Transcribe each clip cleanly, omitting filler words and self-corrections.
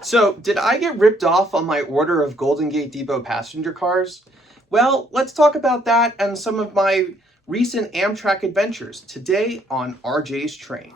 So, did I get ripped off on my order of Golden Gate Depot passenger cars? Well, let's talk about that and some of my recent Amtrak adventures today on RJ's Trains.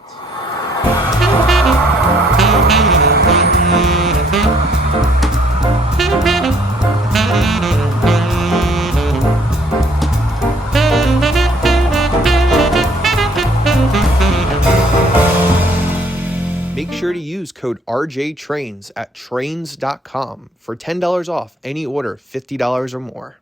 Make sure to use code RJTRAINS at trains.com for $10 off any order $50 or more.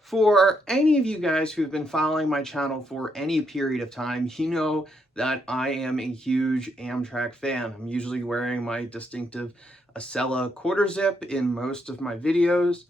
For any of you guys who've been following my channel for any period of time, you know that I am a huge Amtrak fan. I'm usually wearing my distinctive Acela quarter zip in most of my videos,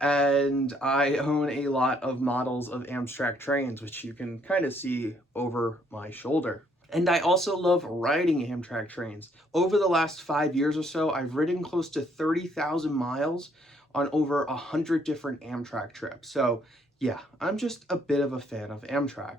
and I own a lot of models of Amtrak trains, which you can kind of see over my shoulder. And I also love riding Amtrak trains. Over the last 5 years or so, I've ridden close to 30,000 miles on over 100 different Amtrak trips. So yeah, I'm just a bit of a fan of Amtrak.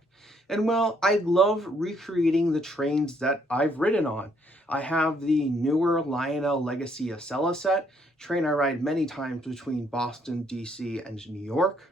And well, I love recreating the trains that I've ridden on. I have the newer Lionel Legacy Acela set, train I ride many times between Boston, DC, and New York.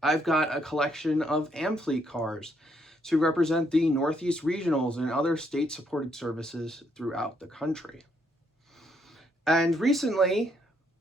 I've got a collection of Amfleet cars to represent the Northeast Regionals and other state-supported services throughout the country. And recently,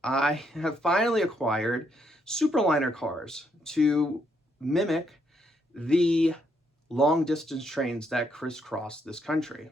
I have finally acquired Superliner cars to mimic the long-distance trains that crisscross this country.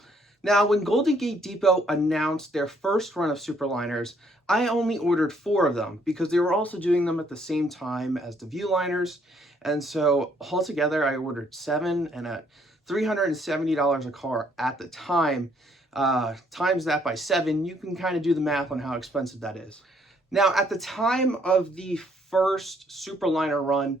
Now, when Golden Gate Depot announced their first run of Superliners, I only ordered 4 of them because they were also doing them at the same time as the Viewliners. And so altogether, I ordered 7, and at $370 a car at the time, times that by 7, you can kind of do the math on how expensive that is. Now, at the time of the first Superliner run,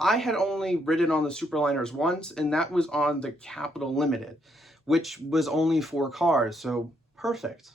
I had only ridden on the Superliners once, and that was on the Capital Limited, which was only 4 cars, so perfect.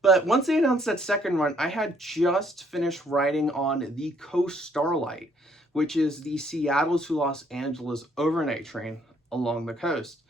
But once they announced that second run, I had just finished riding on the Coast Starlight, which is the Seattle to Los Angeles overnight train along the coast.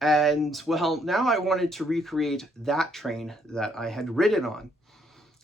And well, now I wanted to recreate that train that I had ridden on.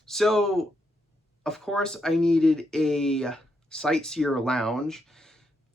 So, of course, I needed a Sightseer lounge,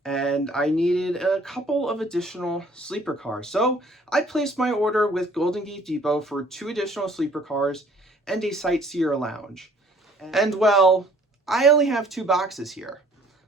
and I needed a couple of additional sleeper cars. So I placed my order with Golden Gate Depot for 2 additional sleeper cars and a Sightseer lounge. And well, I only have 2 boxes here.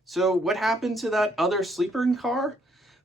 So what happened to that other sleeper car?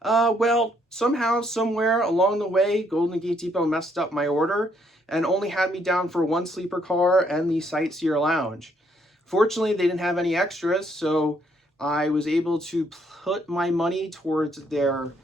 Well, somehow, somewhere along the way, Golden Gate Depot messed up my order and only had me down for 1 sleeper car and the Sightseer lounge. Fortunately, they didn't have any extras, so I was able to put my money towards their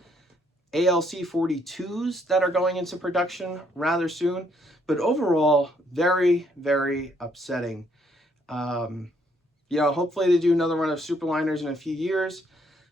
ALC 42s that are going into production rather soon. But overall, very, very upsetting. Hopefully they do another run of Superliners in a few years.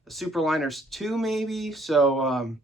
Superliners 2 maybe. So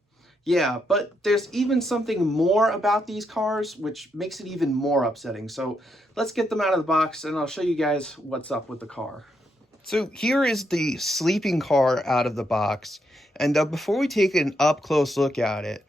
yeah, but there's even something more about these cars which makes it even more upsetting. So let's get them out of the box and I'll show you guys what's up with the car. So here is the sleeping car out of the box. And before we take an up-close look at it,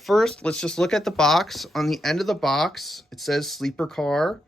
first, let's just look at the box. On the end of the box, it says sleeper car,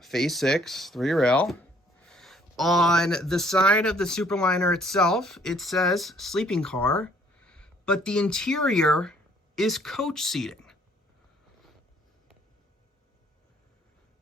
phase 6, 3 rail. On the side of the Superliner itself, it says sleeping car, but the interior is coach seating.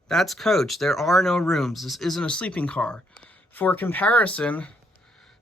That's coach. There are no rooms. This isn't a sleeping car. For comparison,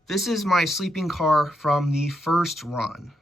this is my sleeping car from the first run.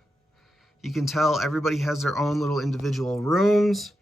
You can tell everybody has their own little individual rooms.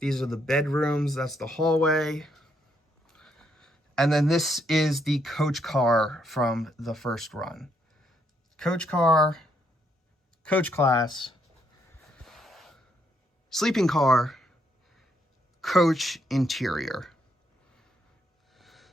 These are the bedrooms. That's the hallway. And then this is the coach car from the first run. Coach car, coach class, sleeping car, coach interior.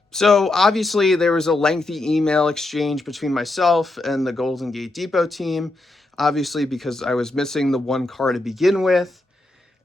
So obviously there was a lengthy email exchange between myself and the Golden Gate Depot team, obviously because I was missing the 1 car to begin with,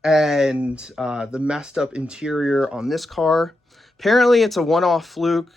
and the messed up interior on this car. Apparently it's a one-off fluke.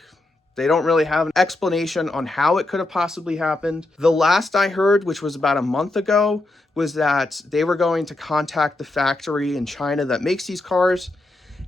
They don't really have an explanation on how it could have possibly happened. The last I heard, which was about a month ago, was that they were going to contact the factory in China that makes these cars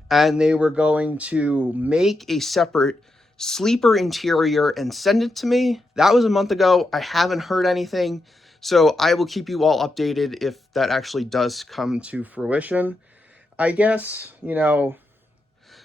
and they were going to make a separate sleeper interior and send it to me. That was a month ago. I haven't heard anything, so I will keep you all updated if that actually does come to fruition. I guess, you know,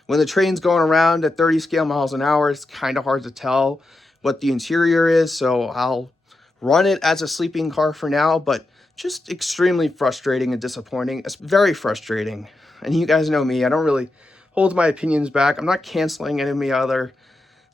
when the train's going around at 30 scale miles an hour, it's kind of hard to tell what the interior is, so I'll run it as a sleeping car for now, but just extremely frustrating and disappointing. It's very frustrating. And you guys know me, I don't really hold my opinions back. I'm not canceling any of my other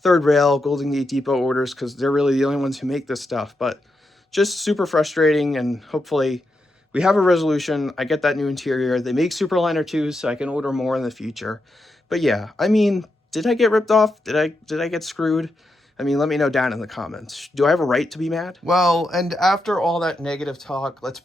Third Rail, Golden Gate Depot orders because they're really the only ones who make this stuff, but just super frustrating, and hopefully we have a resolution. I get that new interior. They make Superliner 2, so I can order more in the future. But yeah, I mean, did I get ripped off? Did I get screwed? I mean, let me know down in the comments. Do I have a right to be mad? Well, and after all that negative talk, let's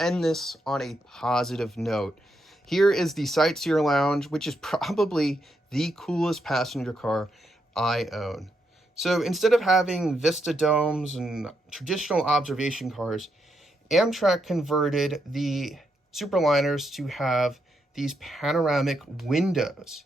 end this on a positive note. Here is the Sightseer Lounge, which is probably the coolest passenger car I own. So instead of having Vista domes and traditional observation cars, Amtrak converted the Superliners to have these panoramic windows.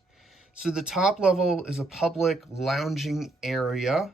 So the top level is a public lounging area.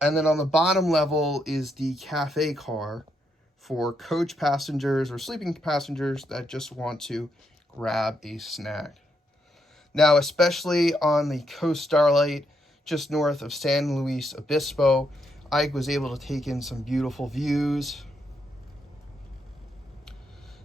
And then on the bottom level is the cafe car for coach passengers or sleeping passengers that just want to grab a snack. Now, especially on the Coast Starlight, just north of San Luis Obispo, I was able to take in some beautiful views.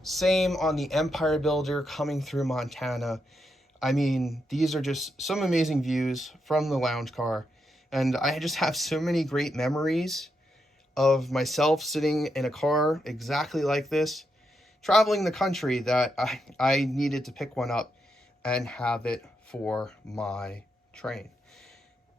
Same on the Empire Builder coming through Montana. I mean, these are just some amazing views from the lounge car. And I just have so many great memories of myself sitting in a car exactly like this, traveling the country, that I needed to pick one up and have it for my train.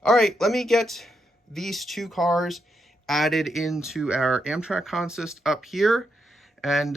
All right, let me get these two cars added into our Amtrak consist up here, and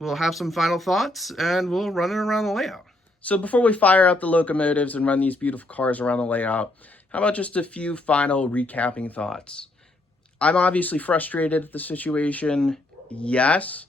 we'll have some final thoughts, and we'll run it around the layout. So before we fire up the locomotives and run these beautiful cars around the layout, how about just a few final recapping thoughts? I'm obviously frustrated at the situation. Yes,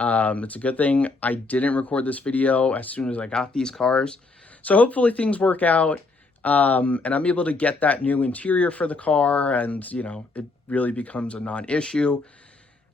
it's a good thing I didn't record this video as soon as I got these cars. So hopefully things work out, and I'm able to get that new interior for the car, and, you know, it really becomes a non-issue.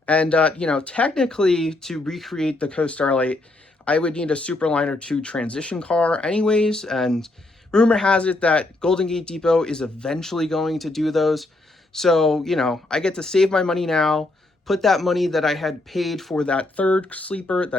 And, you know, technically, to recreate the Coast Starlight, I would need a Superliner 2 transition car anyways, and rumor has it that Golden Gate Depot is eventually going to do those. So, you know, I get to save my money now, put that money that I had paid for that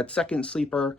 second sleeper,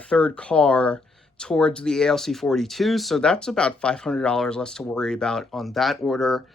third car towards the ALC 42. So that's about $500 less to worry about on that order.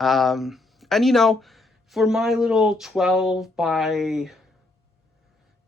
And, you know, for my little 12 by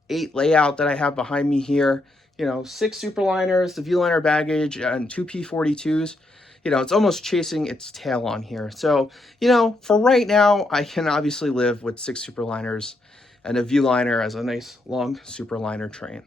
8 layout that I have behind me here, you know, 6 Superliners, the Viewliner baggage, and 2 P42s, you know, it's almost chasing its tail on here. So, you know, for right now, I can obviously live with 6 Superliners and a Viewliner as a nice long Superliner train.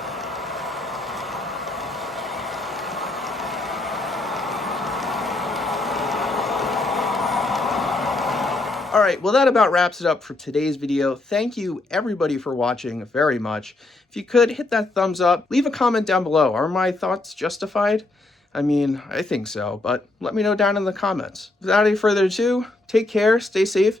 All right, well, that about wraps it up for today's video. Thank you everybody for watching very much. If you could hit that thumbs up, leave a comment down below. Are my thoughts justified? I mean, I think so, but let me know down in the comments. Without any further ado, take care, stay safe,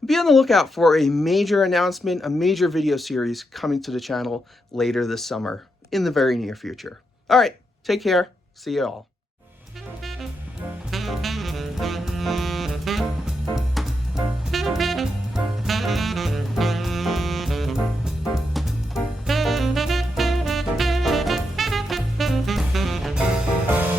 and be on the lookout for a major announcement, a major video series coming to the channel later this summer, in the very near future. All right, take care. See you all.